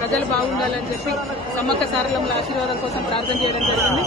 ప్రజలు బాగుండాలని చెప్పి సమ్మక్క సారలమ్మల ఆశీర్వాదం కోసం ప్రార్థన చేయడం జరిగింది.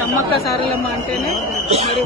సమ్మక్క సారలమ్మ అంటేనే మరి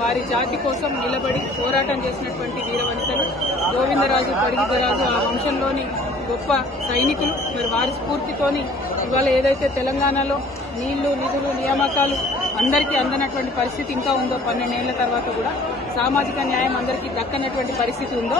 వారి జాతి కోసం నిలబడి పోరాటం చేసినటువంటి వీరవనితలు గోవిందరాజు పడిగిరాజు ఆ వంశంలోని గొప్ప సైనికులు. మరి వారి స్ఫూర్తితోని ఇవాళ ఏదైతే తెలంగాణలో నీళ్లు నిధులు నియామకాలు అందరికీ అందనటువంటి పరిస్థితి ఇంకా ఉందో 12 ఏళ్ల తర్వాత కూడా సామాజిక న్యాయం అందరికీ దక్కనటువంటి పరిస్థితి ఉందో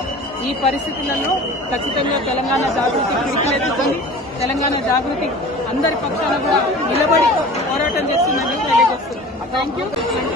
ఈ పరిస్థితులలో ఖచ్చితంగా తెలంగాణ జాగృతి పిడికిలెత్తుకొని తెలంగాణ జాగృతి అందరి పక్షాన కూడా నిలబడి పోరాటం చేస్తుందని తెలియజేస్తుంది. Thank you.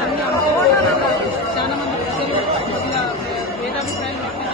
అన్ని అంశాలు చాలా మంది ప్రజలు ఇలా భేదాభిప్రాయాలు వ్యక్తం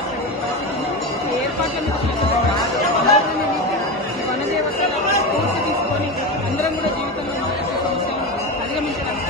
ఏర్పాట్ల మీద వనదేవతల స్ఫూర్తి తీసుకొని అందరం కూడా జీవితంలో సమస్యలను అధిగమించడానికి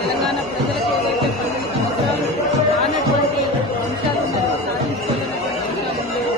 తెలంగాణ ప్రజలకు ఏదైతే 10 సంవత్సరాలు రానటువంటి అంశాలు ఉన్నాయో సాధించుకోవాలన్నటువంటి అంశాలు ఉన్నాయో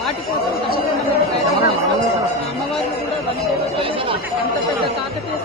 వాటి కోసం తప్పకుండా ప్రయత్నం చేస్తాం. అమ్మవారిని కూడా వనదేవతలు ఎంత పెద్ద కాకతీయ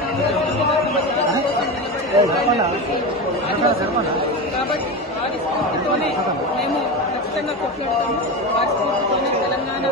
కాబట్టి వారి స్ఫూర్తితోనే మేము ఖచ్చితంగా కొట్లాడతాము. వారి స్ఫూర్తితోనే తెలంగాణ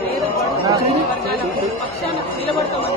పేద బడుగు వర్గాల పక్షాన నిలబడతామని